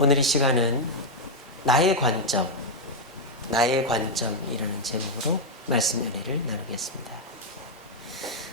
오늘 이 시간은 나의 관점이라는 제목으로 말씀 연회를 나누겠습니다.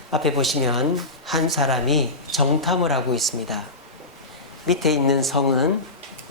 앞에 보시면 한 사람이 정탐을 하고 있습니다. 밑에 있는 성은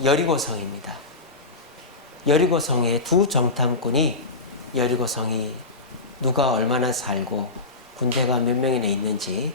여리고성입니다. 여리고성의 두 정탐꾼이 여리고성이 누가 얼마나 살고 군대가 몇 명이나 있는지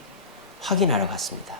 확인하러 갔습니다.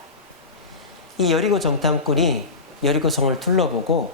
이 여리고 정탐꾼이 여리고성을 둘러보고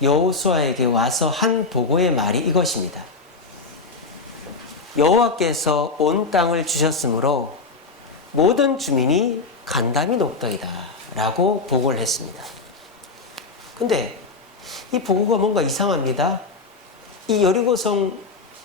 여호수아에게 와서 한 보고의 말이 이것입니다. 여호와께서 온 땅을 주셨으므로 모든 주민이 간담이 높더이다 라고 보고를 했습니다. 근데 이 보고가 뭔가 이상합니다. 이 여리고성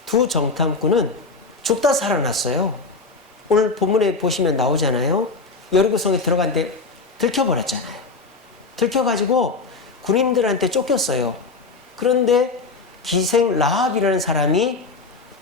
두 정탐꾼은 죽다 살아났어요. 오늘 본문에 보시면 나오잖아요. 여리고성에 들어갔는데 들켜버렸잖아요. 들켜가지고 군인들한테 쫓겼어요. 그런데 기생 라합이라는 사람이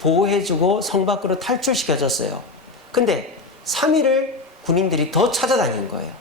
보호해주고 성 밖으로 탈출시켜줬어요. 근데 3일을 군인들이 더 찾아다닌 거예요.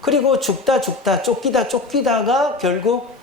그리고 죽다 쫓기다가 결국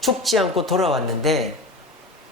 죽지 않고 돌아왔는데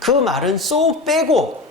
그 말은 쏙 빼고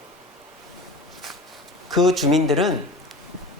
그 주민들은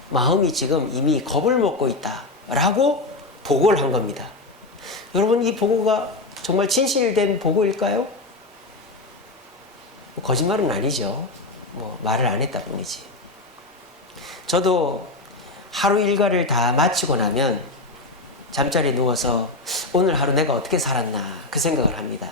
마음이 지금 이미 겁을 먹고 있다라고 보고를 한 겁니다. 여러분, 이 보고가 정말 진실된 보고일까요? 거짓말은 아니죠. 말을 안 했다 뿐이지. 저도 하루 일과를 다 마치고 나면 잠자리에 누워서 오늘 하루 내가 어떻게 살았나 그 생각을 합니다.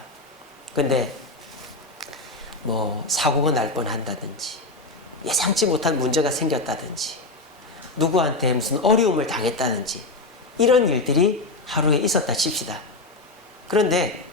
근데 사고가 날 뻔한다든지 예상치 못한 문제가 생겼다든지 누구한테 무슨 어려움을 당했다든지 이런 일들이 하루에 있었다 칩시다. 그런데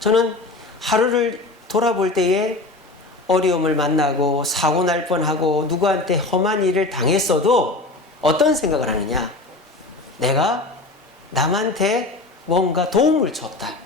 저는 하루를 돌아볼 때에 어려움을 만나고 사고 날 뻔하고 누구한테 험한 일을 당했어도 어떤 생각을 하느냐, 내가 남한테 뭔가 도움을 줬다,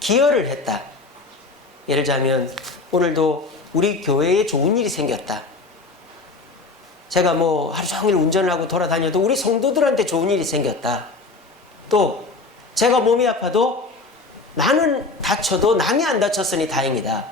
기여를 했다. 예를 들자면 오늘도 우리 교회에 좋은 일이 생겼다. 제가 하루 종일 운전을 하고 돌아다녀도 우리 성도들한테 좋은 일이 생겼다. 또 제가 몸이 아파도 나는 다쳐도 남이 안 다쳤으니 다행이다.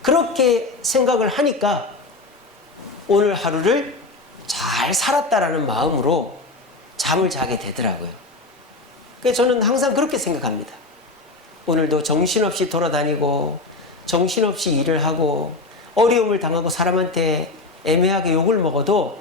그렇게 생각을 하니까 오늘 하루를 잘 살았다라는 마음으로 잠을 자게 되더라고요. 그래서 저는 항상 그렇게 생각합니다. 오늘도 정신없이 돌아다니고 정신없이 일을 하고 어려움을 당하고 사람한테 애매하게 욕을 먹어도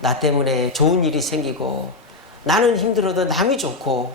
나 때문에 좋은 일이 생기고 나는 힘들어도 남이 좋고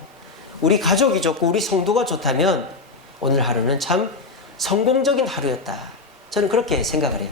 우리 가족이 좋고 우리 성도가 좋다면 오늘 하루는 참 성공적인 하루였다. 저는 그렇게 생각을 해요.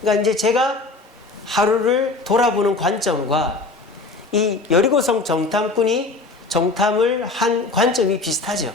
그러니까 이제 제가 하루를 돌아보는 관점과 이 여리고성 정탐꾼이 정탐을 한 관점이 비슷하죠.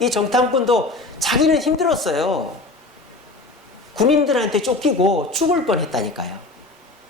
이 정탐꾼도 자기는 힘들었어요. 군인들한테 쫓기고 죽을 뻔했다니까요.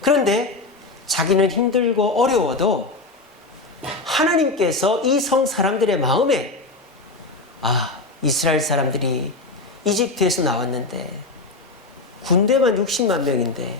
그런데 자기는 힘들고 어려워도 하나님께서 이 성 사람들의 마음에 이스라엘 사람들이 이집트에서 나왔는데 군대만 60만 명인데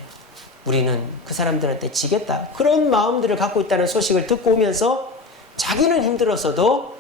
우리는 그 사람들한테 지겠다, 그런 마음들을 갖고 있다는 소식을 듣고 오면서 자기는 힘들었어도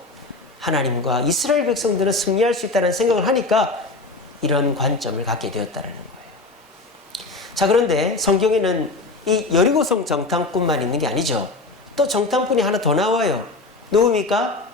하나님과 이스라엘 백성들은 승리할 수 있다는 생각을 하니까 이런 관점을 갖게 되었다는 거예요. 자, 그런데 성경에는 이 여리고성 정탐꾼만 있는 게 아니죠. 또 정탐꾼이 하나 더 나와요. 누굽니까?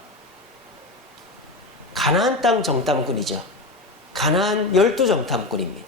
가나안 땅 정탐꾼이죠. 가나안 12정탐꾼입니다.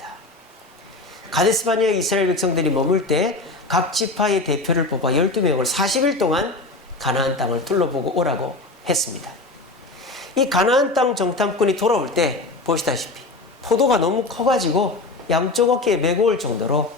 가데스바네아에 이스라엘 백성들이 머물 때 각 지파의 대표를 뽑아 12명을 40일 동안 가나안 땅을 둘러보고 오라고 했습니다. 이 가나안 땅 정탐꾼이 돌아올 때 보시다시피 포도가 너무 커가지고 양쪽 어깨에 메고 올 정도로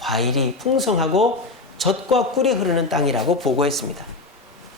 과일이 풍성하고 젖과 꿀이 흐르는 땅이라고 보고했습니다.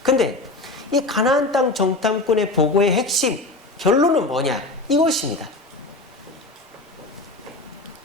근데 이 가나안 땅 정탐꾼의 보고의 핵심 결론은 뭐냐? 이것입니다.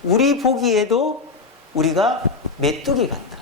우리 보기에도 우리가 메뚜기 같다.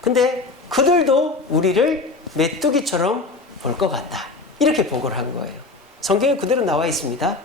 근데 그들도 우리를 메뚜기처럼 볼 것 같다. 이렇게 보고를 한 거예요. 성경에 그대로 나와 있습니다.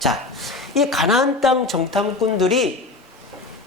자, 이 가나안 땅 정탐꾼들이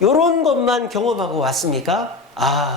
이런 것만 경험하고 왔습니까?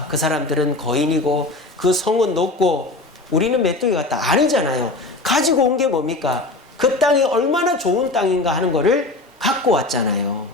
그 사람들은 거인이고 그 성은 높고 우리는 메뚜기 같다. 아니잖아요. 가지고 온 게 뭡니까? 그 땅이 얼마나 좋은 땅인가 하는 것을 갖고 왔잖아요.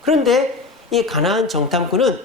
그런데 이 가나안 정탐꾼은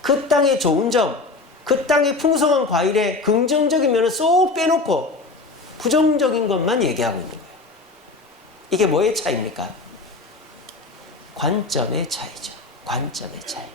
그 땅의 좋은 점, 그 땅의 풍성한 과일의 긍정적인 면을 쏙 빼놓고 부정적인 것만 얘기하고 있는 거예요. 이게 뭐의 차이입니까? 관점의 차이죠. 관점의 차이.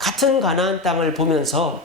같은 가나안 땅을 보면서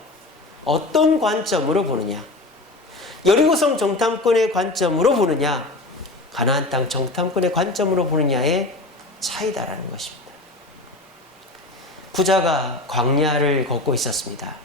어떤 관점으로 보느냐, 여리고성 정탐꾼의 관점으로 보느냐, 가나안 땅 정탐꾼의 관점으로 보느냐의 차이다라는 것입니다. 부자가 광야를 걷고 있었습니다.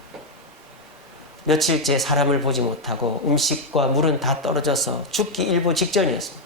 며칠째 사람을 보지 못하고 음식과 물은 다 떨어져서 죽기 일보 직전이었습니다.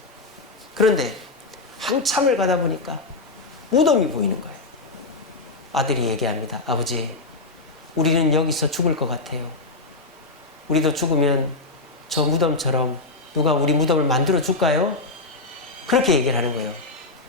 그런데 한참을 가다 보니까 무덤이 보이는 거예요. 아들이 얘기합니다. 아버지, 우리는 여기서 죽을 것 같아요. 우리도 죽으면 저 무덤처럼 누가 우리 무덤을 만들어 줄까요? 그렇게 얘기를 하는 거예요.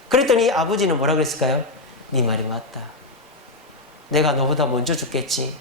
그랬더니 아버지는 뭐라 그랬을까요? 네 말이 맞다. 내가 너보다 먼저 죽겠지.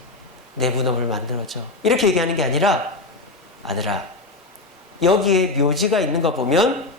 내 무덤을 만들어줘. 이렇게 얘기하는 게 아니라, 아들아, 여기에 묘지가 있는 거 보면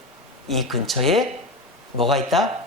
이 근처에 뭐가 있다?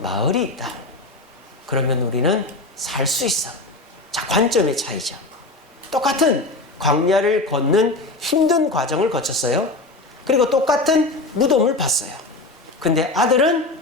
마을이 있다. 그러면 우리는 살 수 있어. 자, 관점의 차이죠. 똑같은 광야를 걷는 힘든 과정을 거쳤어요. 그리고 똑같은 무덤을 봤어요. 근데 아들은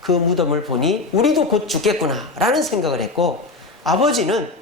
그 무덤을 보니 우리도 곧 죽겠구나 라는 생각을 했고, 아버지는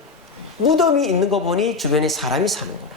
무덤이 있는 거 보니 주변에 사람이 사는구나.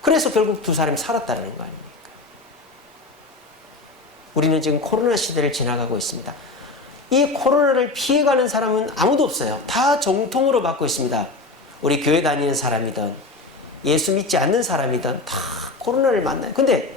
그래서 결국 두 사람이 살았다는 거 아닙니까? 우리는 지금 코로나 시대를 지나가고 있습니다. 이 코로나를 피해가는 사람은 아무도 없어요. 다 정통으로 맞고 있습니다. 우리 교회 다니는 사람이든 예수 믿지 않는 사람이든 다 코로나를 만나요. 근데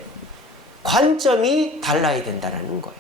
관점이 달라야 된다는 거예요.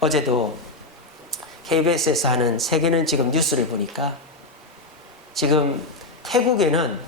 어제도 KBS에서 하는 세계는 지금 뉴스를 보니까 지금 태국에는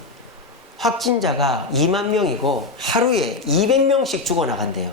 확진자가 2만 명이고 하루에 200명씩 죽어나간대요.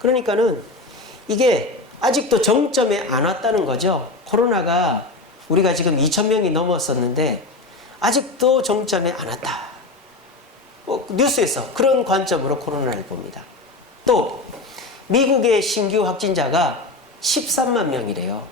그러니까는 이게 아직도 정점에 안 왔다는 거죠. 코로나가 우리가 지금 2,000명이 넘었었는데 아직도 정점에 안 왔다. 뉴스에서 그런 관점으로 코로나를 봅니다. 또 미국의 신규 확진자가 13만 명이래요.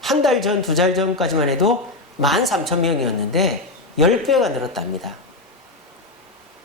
한 달 전, 두 달 전까지만 해도 13,000명이었는데 10배가 늘었답니다.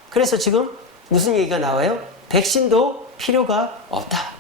그래서 지금 무슨 얘기가 나와요? 백신도 필요가 없다.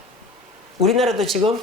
우리나라도 지금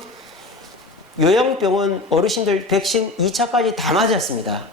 요양병원 어르신들 백신 2차까지 다 맞았습니다.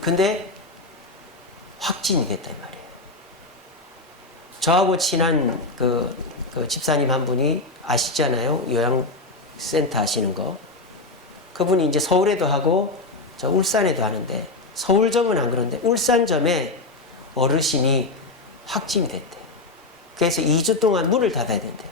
근데 확진이 됐단 말이에요. 저하고 친한 그 집사님 한 분이 아시잖아요. 요양센터 하시는 거. 그분이 이제 서울에도 하고 저 울산에도 하는데, 서울점은 안 그런데 울산점에 어르신이 확진이 됐대. 그래서 2주 동안 문을 닫아야 된대요.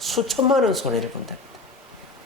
수천만 원 손해를 본답니다.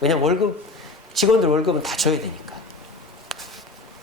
왜냐면 직원들 월급은 다 줘야 되니까.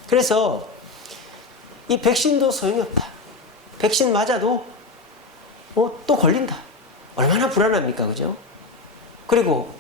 그래서 이 백신도 소용이 없다. 백신 맞아도 또 걸린다. 얼마나 불안합니까? 그죠? 그리고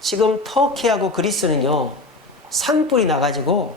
지금 터키하고 그리스는요, 산불이 나가지고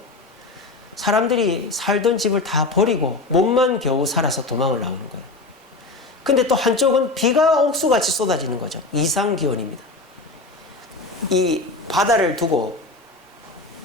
사람들이 살던 집을 다 버리고 몸만 겨우 살아서 도망을 나오는 거예요. 근데 또 한쪽은 비가 옥수같이 쏟아지는 거죠. 이상기온입니다. 이 바다를 두고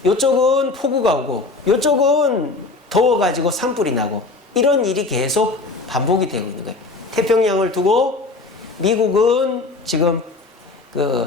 이쪽은 폭우가 오고 이쪽은 더워가지고 산불이 나고 이런 일이 계속 반복이 되고 있는 거예요. 태평양을 두고 미국은 지금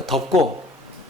덥고,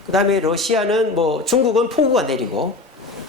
그 다음에 러시아는 중국은 폭우가 내리고,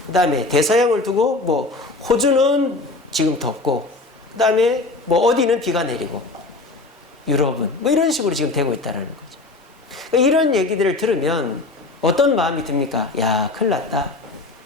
그 다음에 대서양을 두고 호주는 지금 덥고, 그 다음에 어디는 비가 내리고, 유럽은 이런 식으로 지금 되고 있다는 거죠. 그러니까 이런 얘기들을 들으면 어떤 마음이 듭니까? 야, 큰일 났다.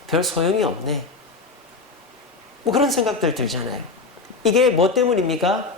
별 소용이 없네. 그런 생각들 들잖아요. 이게 뭐 때문입니까?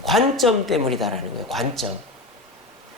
관점 때문이다라는 거예요. 관점.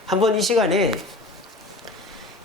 한번 이 시간에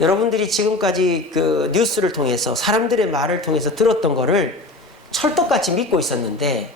여러분들이 지금까지 그 뉴스를 통해서 사람들의 말을 통해서 들었던 거를 철떡같이 믿고 있었는데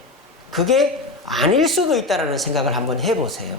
그게 아닐 수도 있다라는 생각을 한번 해보세요.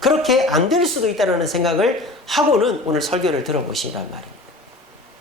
그렇게 안 될 수도 있다라는 생각을 하고는 오늘 설교를 들어보시란 말입니다.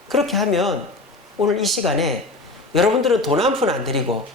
그렇게 하면 오늘 이 시간에 여러분들은 돈 한 푼 안 들이고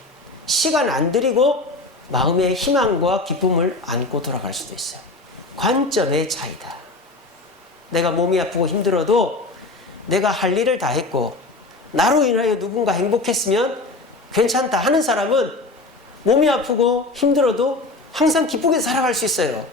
시간 안 들이고 마음의 희망과 기쁨을 안고 돌아갈 수도 있어요. 관점의 차이다. 내가 몸이 아프고 힘들어도 내가 할 일을 다 했고 나로 인하여 누군가 행복했으면 괜찮다 하는 사람은 몸이 아프고 힘들어도 항상 기쁘게 살아갈 수 있어요.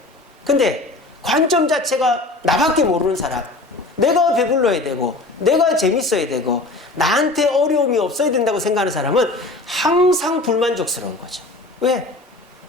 근데 관점 자체가 나밖에 모르는 사람, 내가 배불러야 되고 내가 재밌어야 되고 나한테 어려움이 없어야 된다고 생각하는 사람은 항상 불만족스러운 거죠. 왜?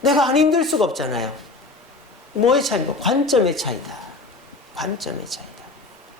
내가 안 힘들 수가 없잖아요. 뭐의 차이인가? 관점의 차이다. 관점의 차이다.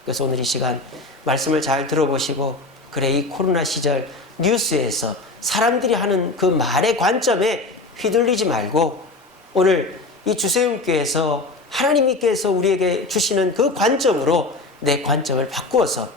그래서 오늘 이 시간 말씀을 잘 들어보시고, 그래, 이 코로나 시절 뉴스에서 사람들이 하는 그 말의 관점에 휘둘리지 말고 오늘 이 주세움교회에서 하나님께서 우리에게 주시는 그 관점으로 내 관점을 바꾸어서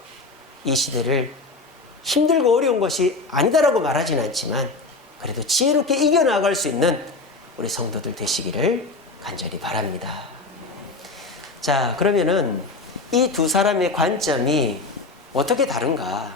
이 시대를 힘들고 어려운 것이 아니다라고 말하진 않지만 그래도 지혜롭게 이겨나갈 수 있는 우리 성도들 되시기를 간절히 바랍니다. 자, 그러면은 이 두 사람의 관점이 어떻게 다른가?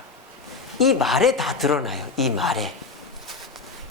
이 말에 다 드러나요. 이 말에.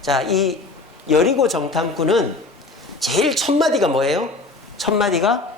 자, 이 여리고 정탐꾼은 제일 첫 마디가 뭐예요? 첫 마디가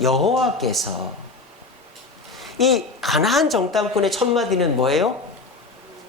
여호와께서. 이 가나안 정탐꾼의 첫 마디는 뭐예요?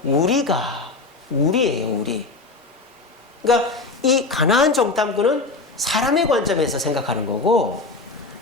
우리가. 우리예요, 우리. 그러니까 이 가나안 정탐꾼은 사람의 관점에서 생각하는 거고,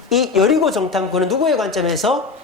이 여리고 정탐꾼은 누구의 관점에서?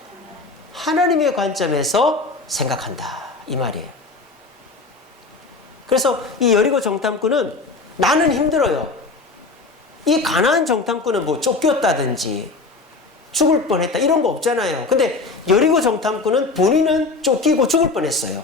하나님의 관점에서 생각한다, 이 말이에요. 그래서 이 여리고 정탐꾼은 나는 힘들어요. 이 가나안 정탐꾼은 뭐 쫓겼다든지 죽을 뻔했다 이런 거 없잖아요. 근데 여리고 정탐꾼은 본인은 쫓기고 죽을 뻔했어요.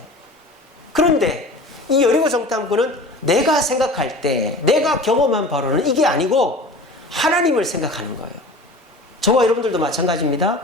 그런데 이 여리고 정탐꾼은 내가 생각할 때 내가 경험한 바로는 이게 아니고 하나님을 생각하는 거예요. 저와 여러분들도 마찬가지입니다.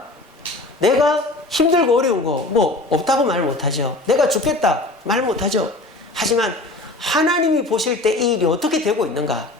내가 힘들고 어려운 거 뭐 없다고 말 못하죠. 내가 죽겠다 말 못하죠. 하지만 하나님이 보실 때 이 일이 어떻게 되고 있는가?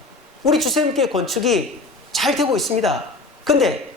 우리 주세움교회 건축이 잘 되고 있습니다. 근데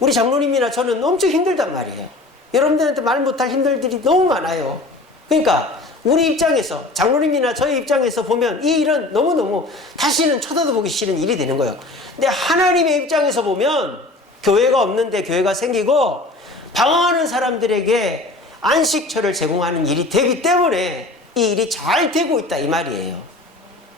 우리 장로님이나 저는 엄청 힘들단 말이에요. 여러분들한테 말 못할 힘들들이 너무 많아요. 그러니까 우리 입장에서, 장로님이나 저의 입장에서 보면 이 일은 너무너무 다시는 쳐다도 보기 싫은 일이 되는 거예요. 근데 하나님의 입장에서 보면 교회가 없는데 교회가 생기고 방황하는 사람들에게 안식처를 제공하는 일이 되기 때문에 이 일이 잘 되고 있다, 이 말이에요.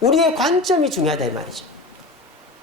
우리의 관점이 중요하다, 이 말이죠.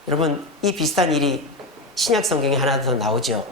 여러분, 이 비슷한 일이 신약 성경에 하나 더 나오죠.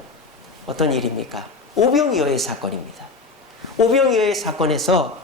어떤 일입니까? 오병이어의 사건입니다. 오병이어의 사건에서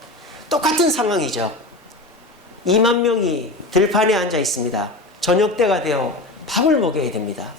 똑같은 상황이죠. 2만 명이 들판에 앉아 있습니다. 저녁 때가 되어 밥을 먹여야 됩니다.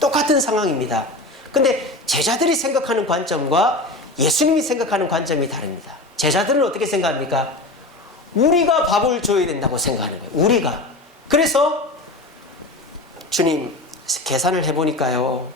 똑같은 상황입니다. 근데 제자들이 생각하는 관점과 예수님이 생각하는 관점이 다릅니다. 제자들은 어떻게 생각합니까? 우리가 밥을 줘야 된다고 생각하는 거예요. 우리가. 그래서 주님, 계산을 해보니까요,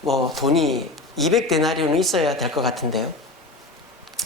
뭐 돈이 200데나리온은 있어야 될 것 같은데요.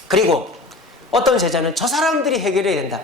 그리고 어떤 제자는 저 사람들이 해결해야 된다.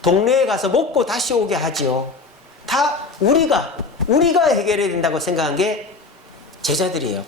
동네에 가서 먹고 다시 오게 하지요. 다 우리가 해결해야 된다고 생각한 게 제자들이에요.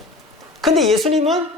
근데 예수님은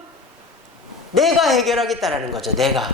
내가 해결하겠다라는 거죠. 내가.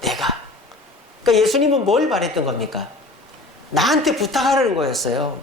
그러니까 예수님은 뭘 바랬던 겁니까? 나한테 부탁하라는 거였어요.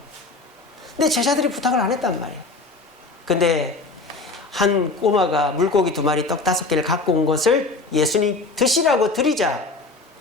근데 제자들이 부탁을 안 했단 말이에요. 근데 한 꼬마가 물고기 2마리 떡 5개를 갖고 온 것을 예수님 드시라고 드리자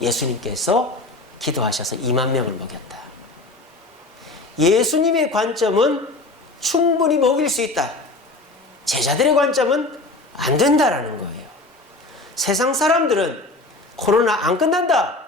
예수님께서 기도하셔서 2만 명을 먹였다. 예수님의 관점은 충분히 먹일 수 있다. 제자들의 관점은 안 된다라는 거예요. 세상 사람들은 코로나 안 끝난다.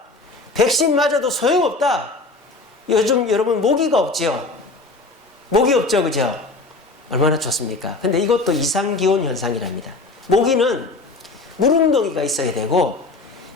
백신 맞아도 소용없다. 요즘 여러분 모기가 없지요. 모기 없죠, 그죠? 얼마나 좋습니까? 근데 이것도 이상기온 현상이랍니다. 모기는 물웅덩이가 있어야 되고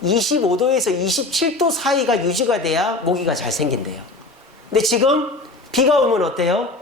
25도에서 27도 사이가 유지가 돼야 모기가 잘 생긴대요. 근데 지금 비가 오면 어때요?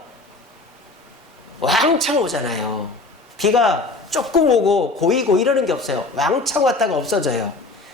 왕창 오잖아요. 비가 조금 오고 고이고 이러는 게 없어요. 왕창 왔다가 없어져요.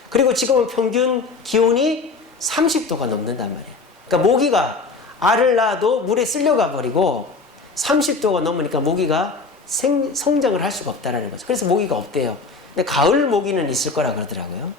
그리고 지금은 평균 기온이 30도가 넘는단 말이에요. 그러니까 모기가 알을 낳아도 물에 쓸려가 버리고 30도가 넘으니까 모기가 성장을 할 수가 없다는 거죠. 그래서 모기가 없대요. 근데 가을 모기는 있을 거라 그러더라고요.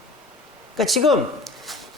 그러니까 지금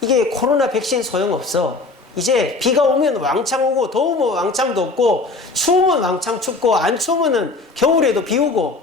이게 코로나 백신 소용없어. 이제 비가 오면 왕창 오고 더우면 왕창 덥고 추우면 왕창 춥고 안 추우면 겨울에도 비 오고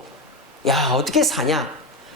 야, 어떻게 사냐?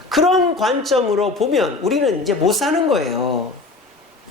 그런 관점으로 보면 우리는 이제 못 사는 거예요.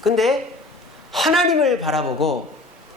근데 하나님을 바라보고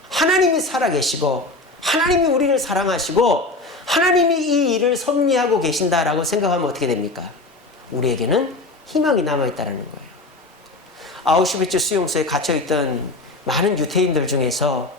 하나님이 살아계시고 하나님이 우리를 사랑하시고 하나님이 이 일을 섭리하고 계신다라고 생각하면 어떻게 됩니까? 우리에게는 희망이 남아있다는 거예요. 아우슈비츠 수용소에 갇혀있던 많은 유태인들 중에서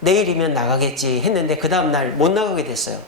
내일이면 나가겠지 했는데 그 다음날 못 나가게 됐어요.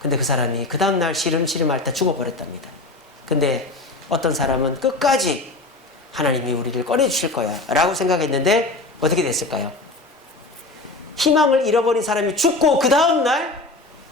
근데 그 사람이 그 다음날 시름시름 앓다 죽어버렸답니다. 근데 어떤 사람은 끝까지 하나님이 우리를 꺼내주실 거야 라고 생각했는데 어떻게 됐을까요? 희망을 잃어버린 사람이 죽고 그 다음날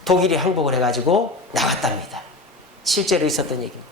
독일이 항복을 해가지고 나갔답니다. 실제로 있었던 얘기입니다.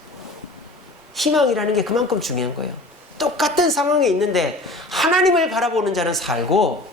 희망이라는 게 그만큼 중요한 거예요. 똑같은 상황에 있는데 하나님을 바라보는 자는 살고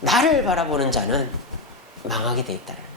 나를 바라보는 자는 망하게 돼 있다는 거예요.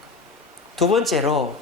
두 번째로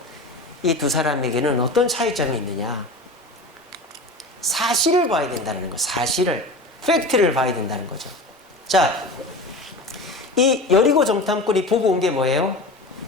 이 두 사람에게는 어떤 차이점이 있느냐? 사실을 봐야 된다는 거예요. 사실을, 팩트를 봐야 된다는 거죠. 자, 이 여리고 정탐꾼이 보고 온 게 뭐예요?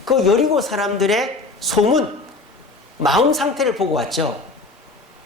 그 여리고 사람들의 소문, 마음 상태를 보고 왔죠.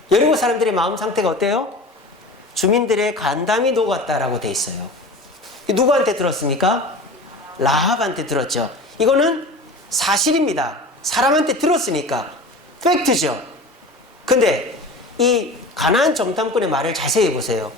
여리고 사람들의 마음 상태가 어때요? 주민들의 간담이 녹았다라고 돼 있어요. 누구한테 들었습니까? 라합한테 들었죠. 이거는 사실입니다. 사람한테 들었으니까 팩트죠. 근데 이 가나안 정탐꾼의 말을 자세히 보세요.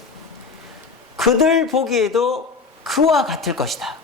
그들 보기에도 그와 같을 것이다.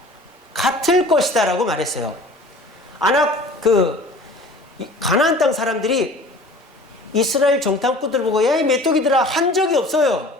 같을 것이다 라고 말했어요. 가나안 땅 사람들이 이스라엘 정탐꾼들 보고 야, 이 메뚜기들아 한 적이 없어요.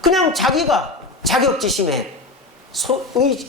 그냥 자기가 자격지심에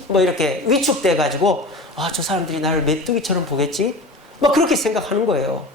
이렇게 위축돼가지고 저 사람들이 나를 메뚜기처럼 보겠지? 막 그렇게 생각하는 거예요.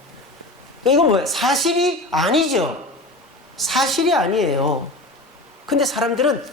이건 뭐예요? 사실이 아니죠. 사실이 아니에요. 근데 사람들은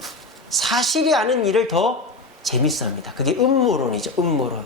사실이 아닌 일을 더 재밌어 합니다. 그게 음모론이죠. 음모론.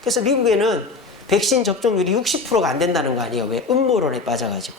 그래서 미국에는 백신 접종률이 60%가 안 된다는 거 아니에요. 왜? 음모론에 빠져가지고.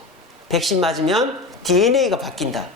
백신 맞으면 DNA가 바뀐다.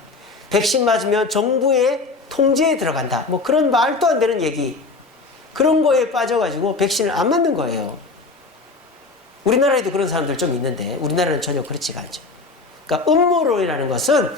백신 맞으면 정부의 통제에 들어간다. 뭐 그런 말도 안 되는 얘기. 그런 거에 빠져가지고 백신을 안 맞는 거예요. 우리나라에도 그런 사람들 좀 있는데 우리나라는 전혀 그렇지가 않죠. 그러니까 음모론이라는 것은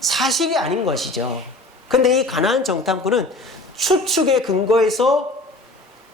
사실이 아닌 것이죠. 근데 이 가나안 정탐꾼은 추측의 근거에서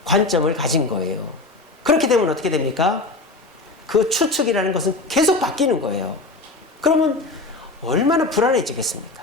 관점을 가진 거예요. 그렇게 되면 어떻게 됩니까? 그 추측이라는 것은 계속 바뀌는 거예요. 그러면 얼마나 불안해지겠습니까?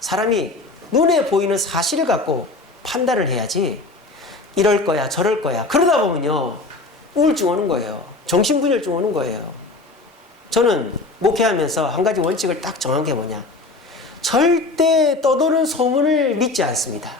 사람이 눈에 보이는 사실을 갖고 판단을 해야지 이럴 거야 저럴 거야 그러다 보면요 우울증 오는 거예요. 정신분열증 오는 거예요. 저는 목회하면서 한 가지 원칙을 딱 정한 게 뭐냐, 절대 떠도는 소문을 믿지 않습니다.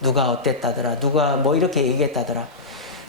누가 어땠다더라, 누가 뭐 이렇게 얘기했다더라.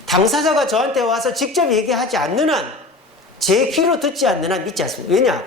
당사자가 저한테 와서 직접 얘기하지 않는 한, 제 귀로 듣지 않는 한 믿지 않습니다. 왜냐?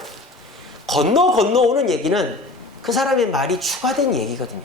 건너 오는 얘기는 그 사람의 말이 추가된 얘기거든요.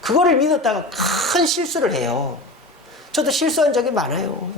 그거를 믿었다가 큰 실수를 해요. 저도 실수한 적이 많아요.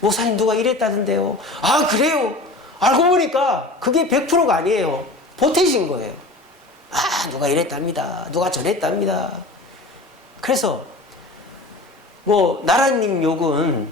목사님 누가 이랬다던데요. 아, 그래요? 알고 보니까 그게 100%가 아니에요. 보태신 거예요. 아, 누가 이랬답니다. 누가 저랬답니다. 그래서 나라님 욕은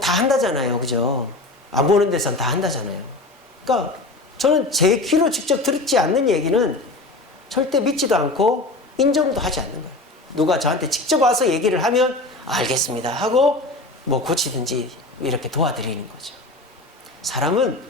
다 한다잖아요. 그죠? 안 보는 데선 다 한다잖아요. 그러니까 저는 제 귀로 직접 듣지 않는 얘기는 절대 믿지도 않고 인정도 하지 않는 거예요. 누가 저한테 직접 와서 얘기를 하면 알겠습니다 하고 고치든지 이렇게 도와드리는 거죠. 사람은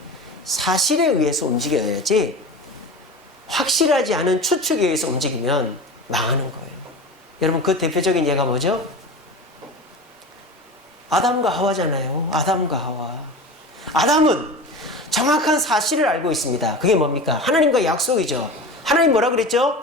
사실에 의해서 움직여야지 확실하지 않은 추측에 의해서 움직이면 망하는 거예요. 여러분, 그 대표적인 예가 뭐죠? 아담과 하와잖아요. 아담과 하와. 아담은 정확한 사실을 알고 있습니다. 그게 뭡니까? 하나님과 약속이죠. 하나님 뭐라 그랬죠?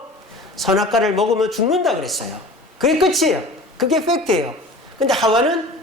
선악과를 먹으면 죽는다 그랬어요. 그게 끝이에요. 그게 팩트예요. 근데 하와는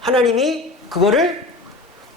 하나님이 그거를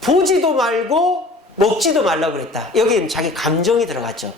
보지도 말고 먹지도 말라고 그랬다. 여기는 자기 감정이 들어갔죠.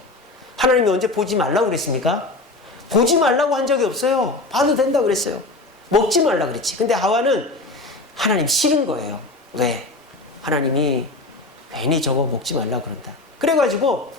하나님이 언제 보지 말라고 그랬습니까? 보지 말라고 한 적이 없어요. 봐도 된다고 그랬어요. 먹지 말라고 그랬지. 근데 하와는 하나님 싫은 거예요. 왜? 하나님이 괜히 저거 먹지 말라고 그런다. 그래가지고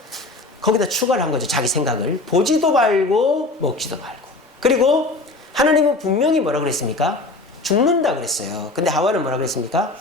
거기다 추가를 한 거죠. 자기 생각을. 보지도 말고 먹지도 말고. 그리고 하나님은 분명히 뭐라 그랬습니까? 죽는다 그랬어요. 근데 하와는 뭐라 그랬습니까?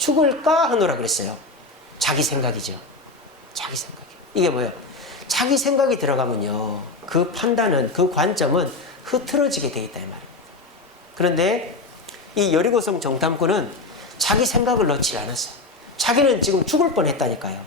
죽을까 하노라 그랬어요. 자기 생각이죠. 자기 생각이. 이게 뭐예요? 자기 생각이 들어가면요, 그 판단은, 그 관점은 흐트러지게 돼 있다 이 말입니다. 그런데 이 여리고성 정탐꾼은 자기 생각을 넣지 않았어요. 자기는 지금 죽을 뻔했다니까요.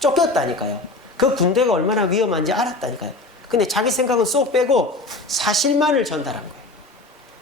쫓겼다니까요. 그 군대가 얼마나 위험한지 알았다니까요. 근데 자기 생각은 쏙 빼고 사실만을 전달한 거예요.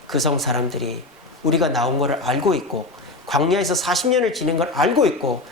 그 성 사람들이 우리가 나온 것을 알고 있고, 광야에서 40년을 지낸 걸 알고 있고,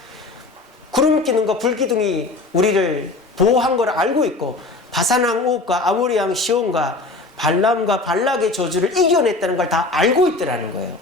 구름 기둥과 불 기둥이 우리를 보호한 걸 알고 있고, 바산왕 옥과 아모리 왕 시온과 발람과 발락의 저주를 이겨냈다는 걸 다 알고 있더라는 거예요.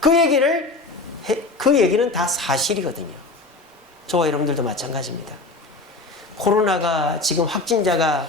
그 얘기는 다 사실이거든요. 저와 여러분들도 마찬가지입니다. 코로나가 지금 확진자가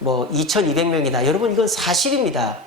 뭐 2,200명이다. 여러분, 이건 사실입니다.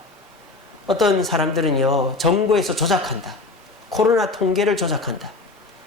어떤 사람들은요, 정부에서 조작한다. 코로나 통계를 조작한다.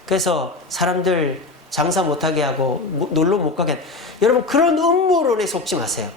그래서 사람들 장사 못하게 하고 놀러 못 가게 한다. 여러분, 그런 음모론에 속지 마세요.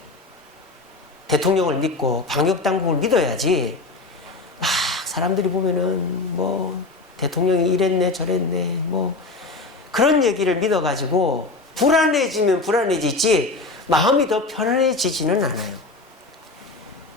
대통령을 믿고 방역당국을 믿어야지. 막 사람들이 보면은 뭐 대통령이 이랬네 저랬네 뭐 그런 얘기를 믿어가지고 불안해지면 불안해지지 마음이 더 편안해지지는 않아요.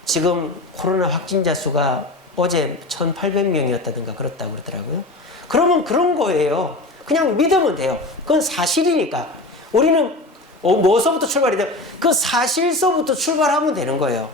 지금 코로나 확진자 수가 어제 1,800명이었다든가 그렇다고 그러더라고요. 그러면 그런 거예요. 그냥 믿으면 돼요. 그건 사실이니까. 우리는 뭐서부터 출발이 돼요? 그 사실서부터 출발하면 되는 거예요.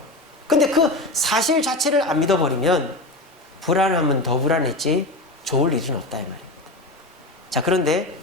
근데 그 사실 자체를 안 믿어버리면 불안하면 더 불안했지 좋을 일은 없다 이 말입니다. 자, 그런데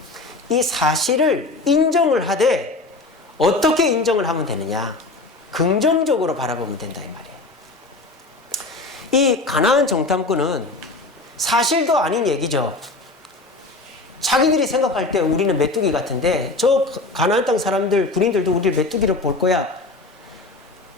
이 사실을 인정을 하되 어떻게 인정을 하면 되느냐? 긍정적으로 바라보면 된다 이 말이에요. 이 가나안 정탐꾼은 사실도 아닌 얘기죠. 자기들이 생각할 때 우리는 메뚜기 같은데 저 가나안 땅 사람들, 군인들도 우리를 메뚜기로 볼 거야.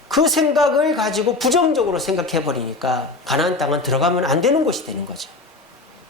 그 생각을 가지고 부정적으로 생각해버리니까 가나안 땅은 들어가면 안 되는 곳이 되는 거죠.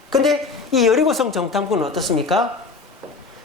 근데 이 여리고성 정탐꾼은 어떻습니까?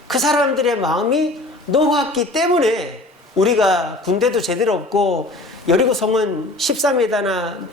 그 사람들의 마음이 녹았기 때문에 우리가 군대도 제대로 없고 여리고성은 13m나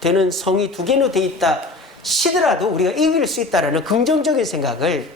되는 성이 2개로 돼 있다 시더라도 우리가 이길 수 있다는 긍정적인 생각을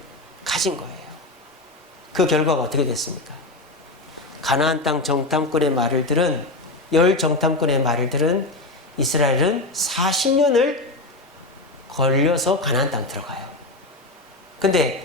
가진 거예요. 그 결과가 어떻게 됐습니까? 가나안 땅 정탐꾼의 말을 들은 열 정탐꾼의 말을 들은 이스라엘은 40년을 걸려서 가나안 땅 들어가요. 근데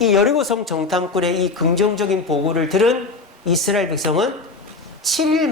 이 여리고성 정탐꾼의 이 긍정적인 보고를 들은 이스라엘 백성은 7일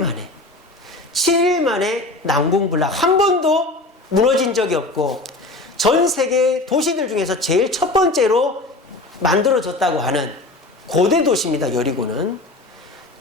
만에 난공불락 한 번도 무너진 적이 없고 전 세계 도시들 중에서 제일 첫 번째로 만들어졌다고 하는 고대 도시입니다. 여리고는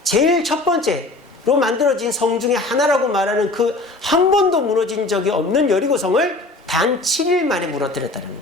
제일 첫 번째로 만들어진 성 중에 하나라고 말하는 그 한 번도 무너진 적이 없는 여리고성을 단 7일 만에 무너뜨렸다는 거예요.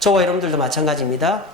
저와 여러분들도 마찬가지입니다.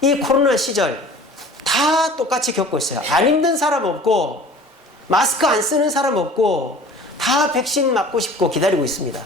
이 코로나 시절 다 똑같이 겪고 있어요. 안 힘든 사람 없고 마스크 안 쓰는 사람 없고 다 백신 맞고 싶고 기다리고 있습니다.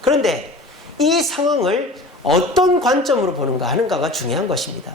그런데 이 상황을 어떤 관점으로 보는가 하는가가 중요한 것입니다.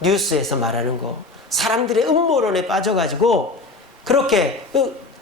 뉴스에서 말하는 거, 사람들의 음모론에 빠져가지고 그렇게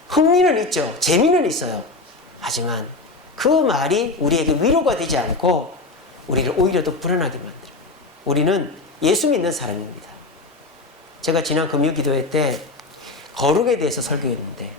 흥미는 있죠. 재미는 있어요. 하지만 그 말이 우리에게 위로가 되지 않고 우리를 오히려 더 불안하게 만들어요. 우리는 예수 믿는 사람입니다. 제가 지난 금요 기도회 때 거룩에 대해서 설교했는데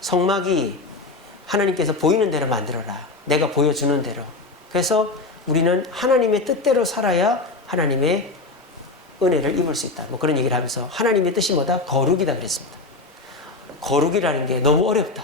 성막이 하나님께서 보이는 대로 만들어라. 내가 보여주는 대로. 그래서 우리는 하나님의 뜻대로 살아야 하나님의 은혜를 입을 수 있다. 뭐 그런 얘기를 하면서 하나님의 뜻이 뭐다? 거룩이다 그랬습니다. 거룩이라는 게 너무 어렵다.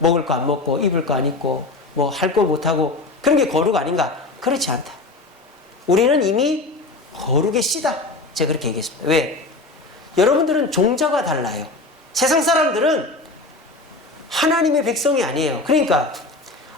먹을 거 안 먹고 입을 거 안 입고 뭐 할 거 못하고 그런 게 거룩 아닌가? 그렇지 않다. 우리는 이미 거룩의 씨다. 제가 그렇게 얘기했습니다. 왜? 여러분들은 종자가 달라요. 세상 사람들은 하나님의 백성이 아니에요. 그러니까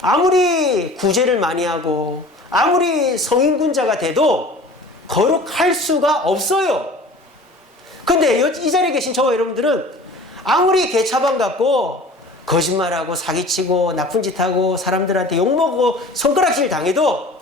아무리 구제를 많이 하고 아무리 성인군자가 돼도 거룩할 수가 없어요. 근데 이 자리에 계신 저와 여러분들은 아무리 개차반 갖고 거짓말하고 사기치고 나쁜 짓 하고 사람들한테 욕먹고 손가락질 당해도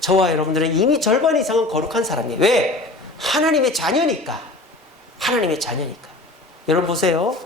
저와 여러분들은 이미 절반 이상은 거룩한 사람이에요. 왜? 하나님의 자녀니까. 하나님의 자녀니까. 여러분 보세요.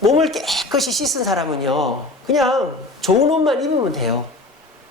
몸을 깨끗이 씻은 사람은요 그냥 좋은 옷만 입으면 돼요.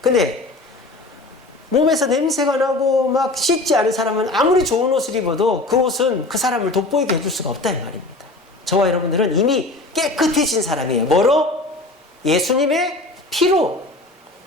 근데 몸에서 냄새가 나고 막 씻지 않은 사람은 아무리 좋은 옷을 입어도 그 옷은 그 사람을 돋보이게 해줄 수가 없다 이 말입니다. 저와 여러분들은 이미 깨끗해진 사람이에요. 뭐로? 예수님의 피로.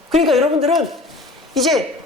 그러니까 여러분들은 이제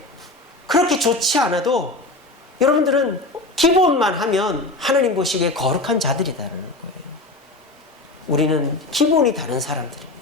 그렇게 좋지 않아도 여러분들은 기본만 하면 하나님 보시기에 거룩한 자들이다라는 거예요. 우리는 기본이 다른 사람들입니다.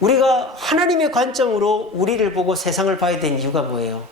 우리가 하나님의 관점으로 우리를 보고 세상을 봐야 되는 이유가 뭐예요?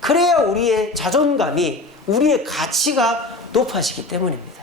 그래야 우리의 자존감이, 우리의 가치가 높아지기 때문입니다.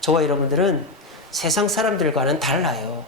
저와 여러분들은 세상 사람들과는 달라요.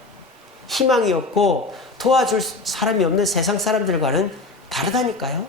희망이 없고 도와줄 사람이 없는 세상 사람들과는 다르다니까요.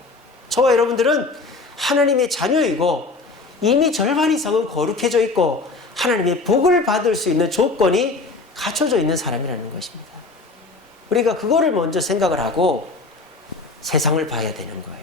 저와 여러분들은 하나님의 자녀이고 이미 절반 이상은 거룩해져 있고 하나님의 복을 받을 수 있는 조건이 갖춰져 있는 사람이라는 것입니다. 우리가 그거를 먼저 생각을 하고 세상을 봐야 되는 거예요.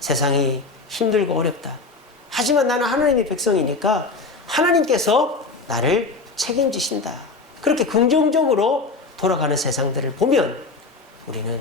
세상이 힘들고 어렵다. 하지만 나는 하나님의 백성이니까 하나님께서 나를 책임지신다. 그렇게 긍정적으로 돌아가는 세상들을 보면 우리는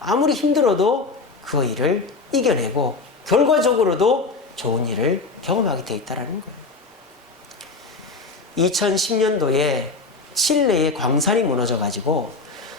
아무리 힘들어도 그 일을 이겨내고 결과적으로도 좋은 일을 경험하게 되어 있다는 거예요. 2010년도에 칠레의 광산이 무너져가지고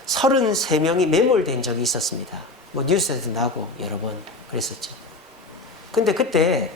33명이 매몰된 적이 있었습니다. 뭐 뉴스에도 나고 여러 번 그랬었죠. 근데 그때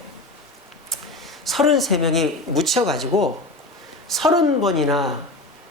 33명이 묻혀가지고 30번이나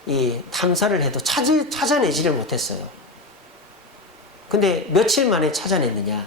이 탐사를 해도 찾아내지를 못했어요. 근데 며칠 만에 찾아냈느냐?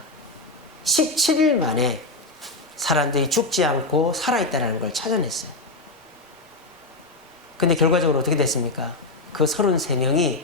17일 만에 사람들이 죽지 않고 살아있다는 걸 찾아냈어요. 근데 결과적으로 어떻게 됐습니까? 그 33명이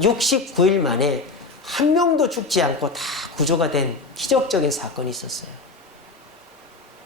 69일 만에 한 명도 죽지 않고 다 구조가 된 기적적인 사건이 있었어요.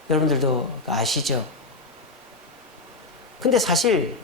여러분들도 아시죠? 근데 사실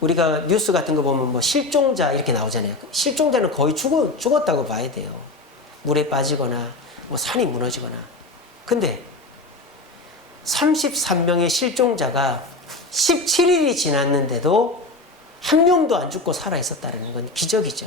우리가 뉴스 같은 거 보면 뭐 실종자 이렇게 나오잖아요. 실종자는 거의 죽었다고 봐야 돼요. 물에 빠지거나 뭐 산이 무너지거나. 근데 33명의 실종자가 17일이 지났는데도 한 명도 안 죽고 살아있었다는 건 기적이죠.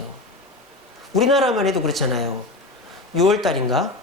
우리나라만 해도 그렇잖아요. 6월달인가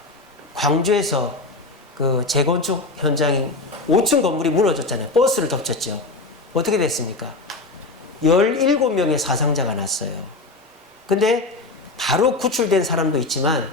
광주에서 그 재건축 현장이 5층 건물이 무너졌잖아요. 버스를 덮쳤죠. 어떻게 됐습니까? 17명의 사상자가 났어요. 근데 바로 구출된 사람도 있지만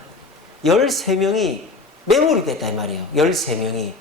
13명이 매몰이 됐다 이 말이에요. 13명이.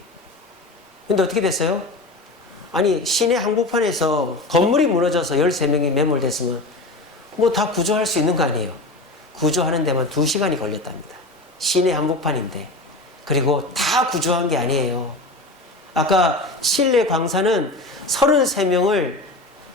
근데 어떻게 됐어요? 아니 시내 한복판에서 건물이 무너져서 13명이 매몰됐으면 뭐 다 구조할 수 있는 거 아니에요. 구조하는 데만 2시간이 걸렸답니다. 시내 한복판인데. 그리고 다 구조한 게 아니에요. 아까 칠레 광산은 33명을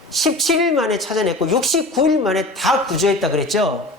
17일 만에 찾아냈고 69일 만에 다 구조했다 그랬죠.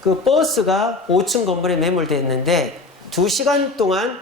그 버스가 5층 건물에 매몰됐는데 2시간 동안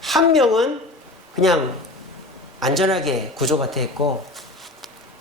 한 명은 그냥 안전하게 구조가 됐고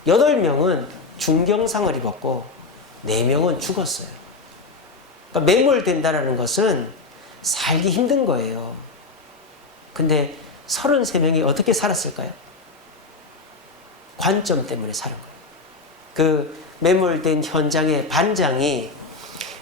8명은 중경상을 입었고 4명은 죽었어요. 그러니까 매몰된다는 것은 살기 힘든 거예요. 근데 33명이 어떻게 살았을까요? 관점 때문에 사는 거예요. 그 매몰된 현장의 반장이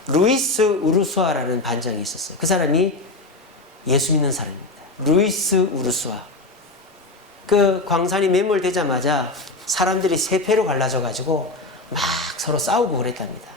루이스 우르수아라는 반장이 있었어요. 그 사람이 예수 믿는 사람입니다. 루이스 우르수아. 그 광산이 매몰되자마자 사람들이 세 패로 갈라져가지고 막 서로 싸우고 그랬답니다.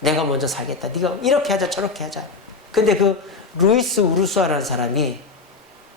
내가 먼저 살겠다. 네가 이렇게 하자 저렇게 하자. 근데 그 루이스 우르수아라는 사람이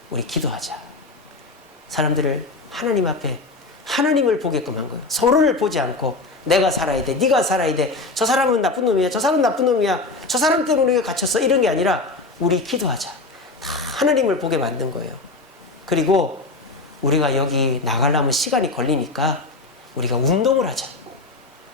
우리 기도하자. 사람들을 하나님 앞에 하나님을 보게끔 한 거예요. 서로를 보지 않고 내가 살아야 돼. 네가 살아야 돼. 저 사람은 나쁜 놈이야. 저 사람은 나쁜 놈이야. 저 사람 때문에 우리가 갇혔어. 이런 게 아니라 우리 기도하자. 다 하나님을 보게 만든 거예요. 그리고 우리가 여기 나가려면 시간이 걸리니까 우리가 운동을 하자.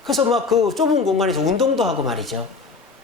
그래서 막 그 좁은 공간에서 운동도 하고 말이죠.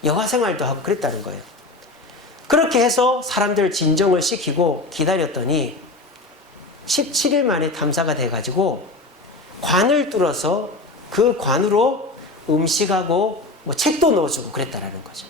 여가 생활도 하고 그랬다는 거예요. 그렇게 해서 사람들 진정을 시키고 기다렸더니 17일 만에 탐사가 돼가지고 관을 뚫어서 그 관으로 음식하고 뭐 책도 넣어주고 그랬다라는 거죠.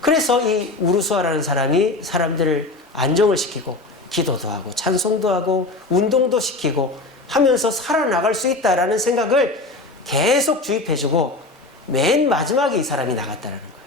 그래서 이 우르수아라는 사람이 사람들을 안정을 시키고 기도도 하고 찬송도 하고 운동도 시키고 하면서 살아나갈 수 있다라는 생각을 계속 주입해주고 맨 마지막에 이 사람이 나갔다라는 거예요.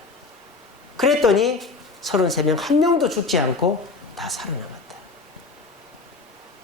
그랬더니 33명 한 명도 죽지 않고 다 살아남았다.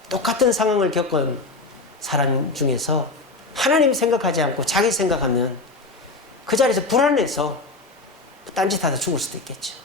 똑같은 상황을 겪은 사람 중에서 하나님 생각하지 않고 자기 생각하면 그 자리에서 불안해서 딴짓하다 죽을 수도 있겠죠.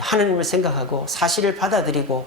하나님을 생각하고 사실을 받아들이고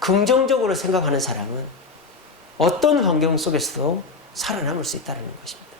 긍정적으로 생각하는 사람은 어떤 환경 속에서도 살아남을 수 있다는 것입니다.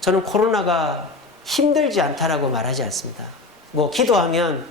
저는 코로나가 힘들지 않다라고 말하지 않습니다. 뭐 기도하면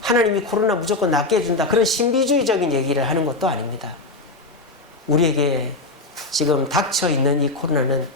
하나님이 코로나 무조건 낫게 해준다, 그런 신비주의적인 얘기를 하는 것도 아닙니다. 우리에게 지금 닥쳐있는 이 코로나는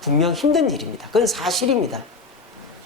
분명 힘든 일입니다. 그건 사실입니다.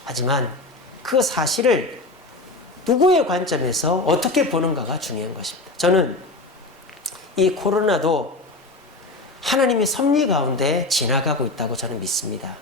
하지만 그 사실을 누구의 관점에서 어떻게 보는가가 중요한 것입니다. 저는 이 코로나도 하나님의 섭리 가운데 지나가고 있다고 저는 믿습니다.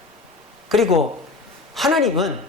그리고 하나님은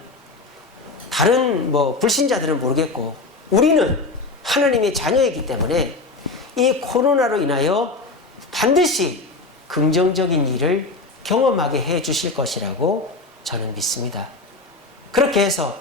다른 불신자들은 모르겠고 우리는 하나님의 자녀이기 때문에 이 코로나로 인하여 반드시 긍정적인 일을 경험하게 해 주실 것이라고 저는 믿습니다. 그렇게 해서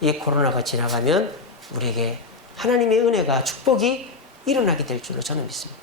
이 코로나가 지나가면 우리에게 하나님의 은혜가, 축복이 일어나게 될 줄로 저는 믿습니다.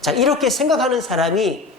자, 이렇게 생각하는 사람이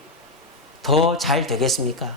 더 잘 되겠습니까?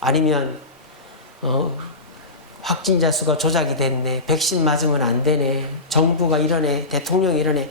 아니면 확진자 수가 조작이 됐네, 백신 맞으면 안 되네, 정부가 이러네, 대통령이 이러네,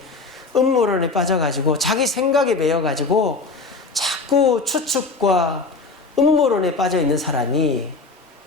음모론에 빠져가지고 자기 생각에 매여가지고 자꾸 추측과 음모론에 빠져있는 사람이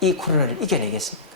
이 코로나를 이겨내겠습니까?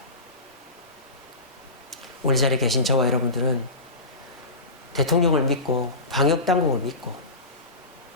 오늘 이 자리에 계신 저와 여러분들은 대통령을 믿고 방역당국을 믿고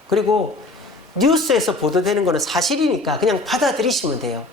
그리고 뉴스에서 보도되는 것은 사실이니까 그냥 받아들이시면 돼요.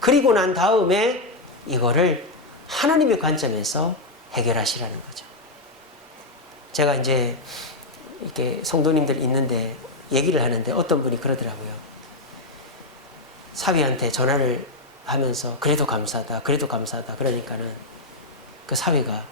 그리고 난 다음에 이거를 하나님의 관점에서 해결하시라는 거죠. 제가 이제 이렇게 성도님들 있는데 얘기를 하는데 어떤 분이 그러더라고요. 사위한테 전화를 하면서 그래도 감사하다, 그래도 감사하다 그러니까는 그 사위가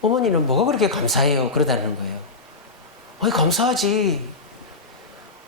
어머니는 뭐가 그렇게 감사해요? 그러다는 거예요. 아니 감사하지.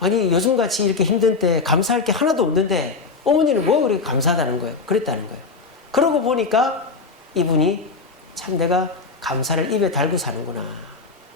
아니 요즘같이 이렇게 힘든 때 감사할 게 하나도 없는데 어머니는 뭐가 그렇게 감사하다는 거예요? 그랬다는 거예요. 그러고 보니까 이분이 참 내가 감사를 입에 달고 사는구나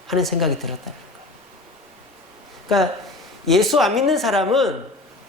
하는 생각이 들었다는 거예요. 그러니까 예수 안 믿는 사람은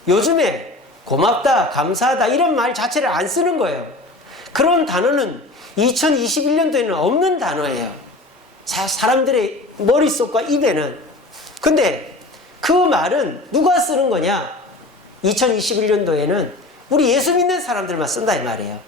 요즘에 고맙다, 감사하다 이런 말 자체를 안 쓰는 거예요. 그런 단어는 2021년도에는 없는 단어예요. 사람들의 머릿속과 입에는. 근데 그 말은 누가 쓰는 거냐? 2021년도에는 우리 예수 믿는 사람들만 쓴다 이 말이에요.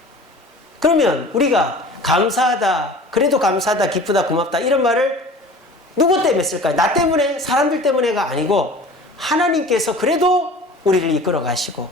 그러면 우리가 감사하다, 그래도 감사하다, 기쁘다, 고맙다 이런 말을 누구 때문에 쓸까요? 나 때문에, 사람들 때문에가 아니고 하나님께서 그래도 우리를 이끌어 가시고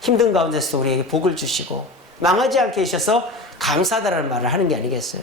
힘든 가운데서 우리에게 복을 주시고 망하지 않게 해주셔서 감사하다라는 말을 하는 게 아니겠어요?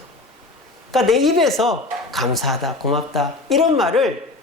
그러니까 내 입에서 감사하다, 고맙다 이런 말을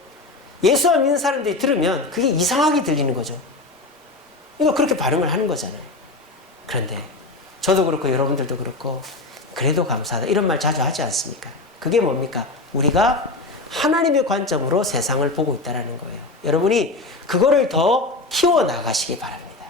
예수 안 믿는 사람들이 들으면 그게 이상하게 들리는 거죠. 이거 그렇게 반응을 하는 거잖아요. 그런데 저도 그렇고 여러분들도 그렇고 그래도 감사하다 이런 말 자주 하지 않습니까? 그게 뭡니까? 우리가 하나님의 관점으로 세상을 보고 있다는 거예요. 여러분이 그거를 더 키워나가시기 바랍니다.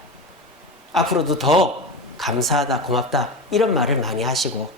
앞으로도 더 감사하다, 고맙다 이런 말을 많이 하시고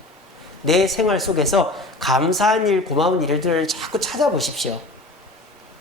내 생활 속에서 감사한 일, 고마운 일들을 자꾸 찾아보십시오.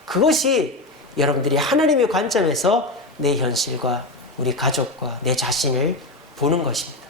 그것이 여러분들이 하나님의 관점에서 내 현실과 우리 가족과 내 자신을 보는 것입니다.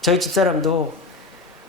저희 집사람도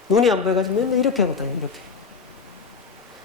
눈이 안 보여가지고 맨날 이렇게 하거든요. 이렇게.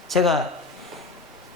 제가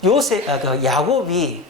야곱이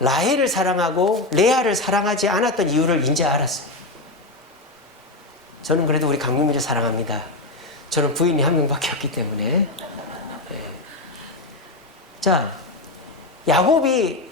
라헬을 사랑하고 레아를 사랑하지 않았던 이유를 이제 알았어요. 저는 그래도 우리 강민미를 사랑합니다. 저는 부인이 한 명밖에 없기 때문에. 자, 야곱이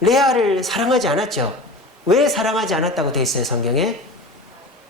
레아를 사랑하지 않았죠. 왜 사랑하지 않았다고 되어 있어요, 성경에?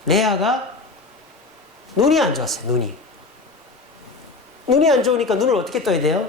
레아가 눈이 안 좋았어요, 눈이. 눈이 안 좋으니까 눈을 어떻게 떠야 돼요?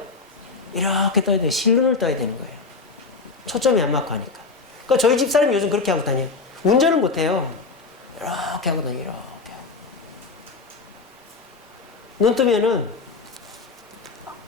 이렇게 떠야 돼요. 실눈을 떠야 되는 거예요. 초점이 안 맞고 하니까. 그러니까 저희 집사람이 요즘 그렇게 하고 다녀요. 운전을 못 해요. 이렇게 하고 다녀요, 이렇게 하고. 눈 뜨면은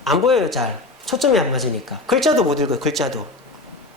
안 보여요, 잘. 초점이 안 맞으니까. 글자도 못 읽어요, 글자도.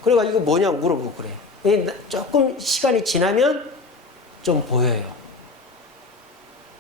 그래가지고 이거 뭐냐고 물어보고 그래요. 조금 시간이 지나면 좀 보여요.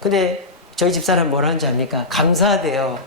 근데 저희 집사람 뭐라 하는지 압니까? 감사하대요.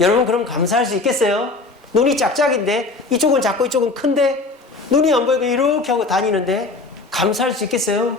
여러분 그럼 감사할 수 있겠어요? 눈이 짝짝인데 이쪽은 작고 이쪽은 큰데 눈이 안 보이고 이렇게 하고 다니는데 감사할 수 있겠어요?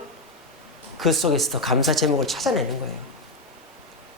그 속에서도 감사 제목을 찾아내는 거예요.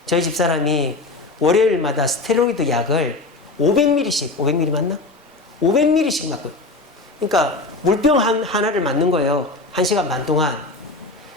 저희 집사람이 월요일마다 스테로이드 약을 500ml씩, 500ml 맞나? 500ml씩 맞고요. 그러니까 물병 하나를 맞는 거예요. 1시간 반 동안.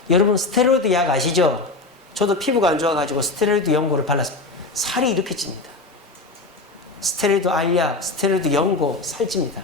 여러분 스테로이드 약 아시죠? 저도 피부가 안 좋아가지고 스테로이드 연고를 발라서 살이 이렇게 찝니다. 스테로이드 알약, 스테로이드 연고 살찝니다.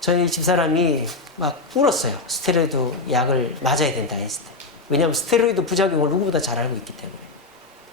저희 집사람이 막 울었어요. 스테로이드 약을 맞아야 된다 했을 때. 왜냐하면 스테로이드 부작용을 누구보다 잘 알고 있기 때문에.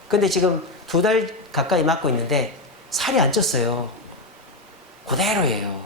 근데 지금 2달 가까이 맞고 있는데 살이 안 쪘어요. 그대로예요.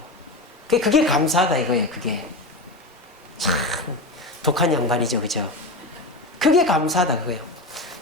그게 감사하다 이거예요. 그게 참 독한 양반이죠, 그죠? 그게 감사하다 그거예요.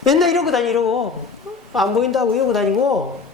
맨날 이러고 다니고 안 보인다고 이러고 다니고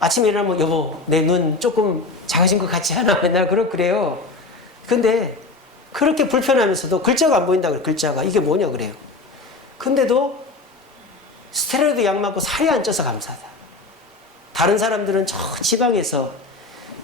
아침에 일어나면 여보 내 눈 조금 작아진 것 같지 않아? 맨날 그래요. 근데 그렇게 불편하면서도 글자가 안 보인다 그래. 글자가 이게 뭐냐 그래요. 근데도 스테로이드 약 맞고 살이 안 쪄서 감사하다. 다른 사람들은 저 지방에서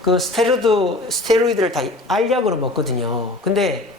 그 스테로이드를 다 알약으로 먹거든요. 근데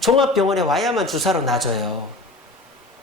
종합병원에 와야만 주사로 놔줘요.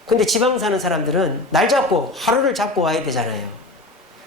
근데 지방 사는 사람들은 날 잡고 하루를 잡고 와야 되잖아요.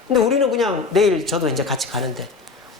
근데 우리는 그냥 내일 저도 이제 같이 가는데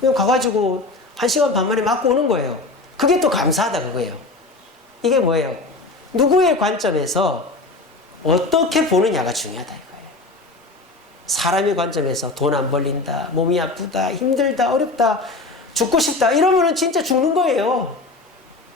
그냥 가가지고 1시간 반 만에 맞고 오는 거예요. 그게 또 감사하다 그거예요. 이게 뭐예요? 누구의 관점에서 어떻게 보느냐가 중요하다 이거예요. 사람의 관점에서 돈 안 벌린다, 몸이 아프다, 힘들다, 어렵다, 죽고 싶다 이러면은 진짜 죽는 거예요.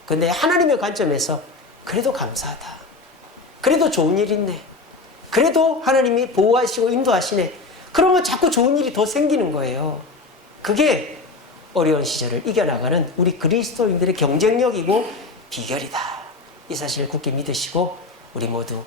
근데 하나님의 관점에서 그래도 감사하다. 그래도 좋은 일 있네. 그래도 하나님이 보호하시고 인도하시네. 그러면 자꾸 좋은 일이 더 생기는 거예요. 그게 어려운 시절을 이겨나가는 우리 그리스도인들의 경쟁력이고 비결이다. 이 사실을 굳게 믿으시고 우리 모두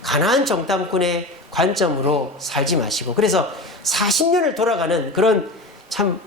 가나안 정탐꾼의 관점으로 살지 마시고 그래서 40년을 돌아가는 그런 참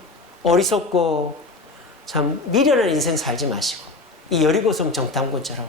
어리석고 참 미련한 인생 살지 마시고 이 여리고성 정탐꾼처럼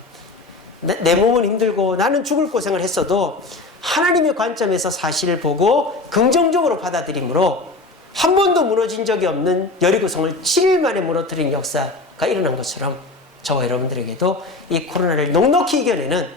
내 몸은 힘들고 나는 죽을 고생을 했어도 하나님의 관점에서 사실을 보고 긍정적으로 받아들임으로 한 번도 무너진 적이 없는 여리고성을 7일 만에 무너뜨린 역사가 일어난 것처럼 저와 여러분들에게도 이 코로나를 넉넉히 이겨내는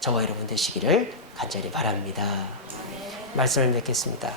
저와 여러분 되시기를 간절히 바랍니다. 말씀을 맺겠습니다.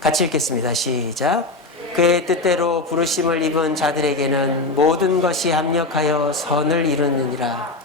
같이 읽겠습니다. 시작. 그의 뜻대로 부르심을 입은 자들에게는 모든 것이 합력하여 선을 이루느니라.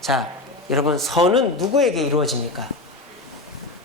자, 여러분 선은 누구에게 이루어집니까?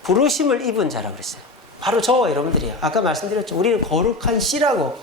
부르심을 입은 자라고 그랬어요. 바로 저와 여러분들이에요. 아까 말씀드렸죠. 우리는 거룩한 씨라고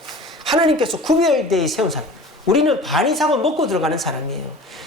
하나님께서 구별되어 세운 사람. 우리는 반 이상은 먹고 들어가는 사람이에요.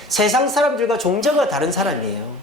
세상 사람들과 종자가 다른 사람이에요.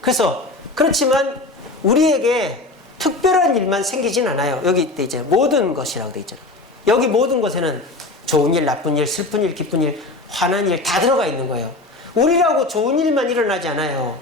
그래서 그렇지만 우리에게 특별한 일만 생기진 않아요. 여기 이제 모든 것이라고 되어 있잖아요. 여기 모든 것에는 좋은 일, 나쁜 일, 슬픈 일, 기쁜 일, 화난 일 다 들어가 있는 거예요. 우리라고 좋은 일만 일어나지 않아요.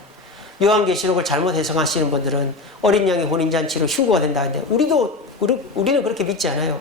요한계시록을 잘못 해석하시는 분들은 어린 양의 혼인잔치로 휴거가 된다 하는데 우리는 그렇게 믿지 않아요.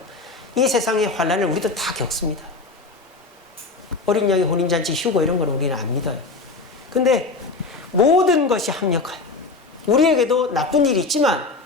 이 세상의 환난을 우리도 다 겪습니다. 어린 양의 혼인잔치 휴거 이런 건 우리는 안 믿어요. 근데 모든 것이 합력하여 우리에게도 나쁜 일이 있지만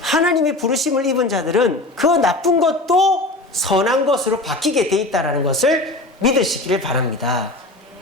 하나님의 부르심을 입은 자들은 그 나쁜 것도 선한 것으로 바뀌게 돼 있다는 것을 믿으시기를 바랍니다.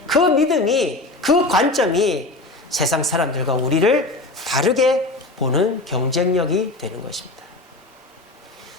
그 믿음이, 그 관점이 세상 사람들과 우리를 다르게 보는 경쟁력이 되는 것입니다.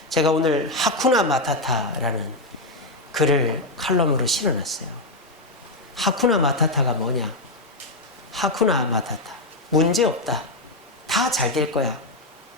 제가 오늘 하쿠나 마타타라는 글을 칼럼으로 실어놨어요. 하쿠나 마타타가 뭐냐? 하쿠나 마타타. 문제 없다. 다 잘 될 거야.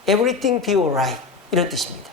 Everything be alright. 이런 뜻입니다.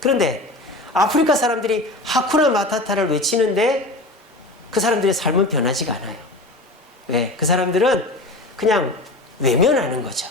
그런데 아프리카 사람들이 하쿠나 마타타를 외치는데 그 사람들의 삶은 변하지가 않아요. 왜? 그 사람들은 그냥 외면하는 거죠.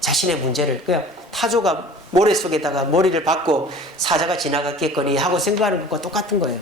자신의 문제를 그냥 타조가 모래 속에다가 머리를 박고 사자가 지나갔겠거니 하고 생각하는 것과 똑같은 거예요.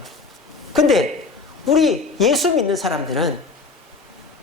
근데 우리 예수 믿는 사람들은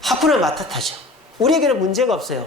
하쿠나 마타타죠. 우리에게는 문제가 없어요.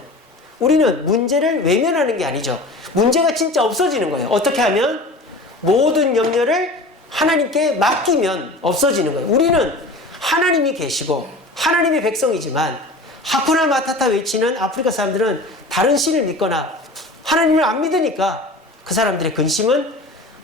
우리는 문제를 외면하는 게 아니죠. 문제가 진짜 없어지는 거예요. 어떻게 하면? 모든 염려를 하나님께 맡기면 없어지는 거예요. 우리는 하나님이 계시고 하나님의 백성이지만 하쿠나 마타타 외치는 아프리카 사람들은 다른 신을 믿거나 하나님을 안 믿으니까 그 사람들의 근심은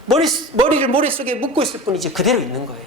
머리를 모래속에 묻고 있을 뿐이지 그대로 있는 거예요.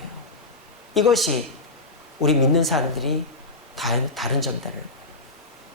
이것이 우리 믿는 사람들이 다른 점이다는 거예요.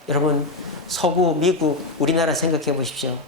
여러분, 서구, 미국, 우리나라 생각해 보십시오.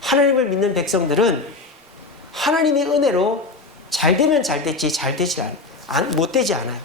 하나님을 믿는 백성들은 하나님의 은혜로 잘 되면 잘 됐지 잘 되지 못 되지 않아요.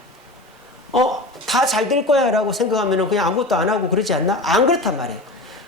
다 잘 될 거야 라고 생각하면 그냥 아무것도 안 하고 그러지 않나? 안 그렇단 말이에요.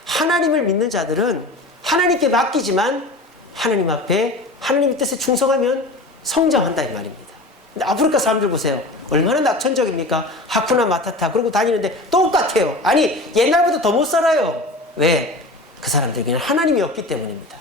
하나님을 믿는 자들은 하나님께 맡기지만 하나님 앞에 하나님의 뜻에 충성하면 성장한다 이 말입니다. 근데 아프리카 사람들 보세요. 얼마나 낙천적입니까? 하쿠나 마타타 그러고 다니는데 똑같아요. 아니 옛날보다 더 못 살아요. 왜? 그 사람들에게는 하나님이 없기 때문입니다.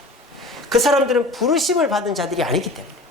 그 사람들은 부르심을 받은 자들이 아니기 때문입니다.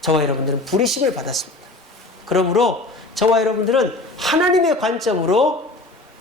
저와 여러분들은 부르심을 받았습니다. 그러므로 저와 여러분들은 하나님의 관점으로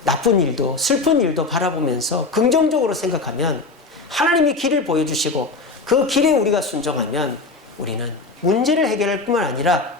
나쁜 일도 슬픈 일도 바라보면서 긍정적으로 생각하면 하나님이 길을 보여주시고 그 길에 우리가 순종하면 우리는 문제를 해결할 뿐만 아니라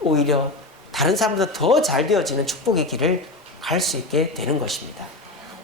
오히려 다른 사람보다 더 잘 되어지는 축복의 길을 갈 수 있게 되는 것입니다.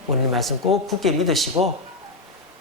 오늘 말씀 꼭 굳게 믿으시고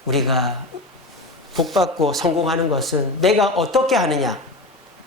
우리가 복받고 성공하는 것은 내가 어떻게 하느냐,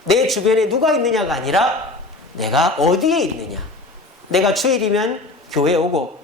내 주변에 누가 있느냐가 아니라 내가 어디에 있느냐. 내가 주일이면 교회 오고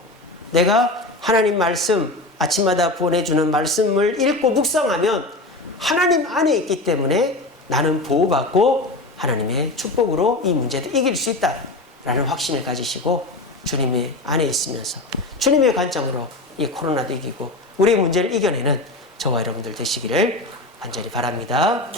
내가 하나님 말씀 아침마다 보내주는 말씀을 읽고 묵상하면 하나님 안에 있기 때문에 나는 보호받고 하나님의 축복으로 이 문제도 이길 수 있다라는 확신을 가지시고 주님의 안에 있으면서 주님의 관점으로 이 코로나도 이기고 우리의 문제를 이겨내는 저와 여러분들 되시기를 간절히 바랍니다.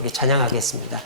우리 찬양하겠습니다.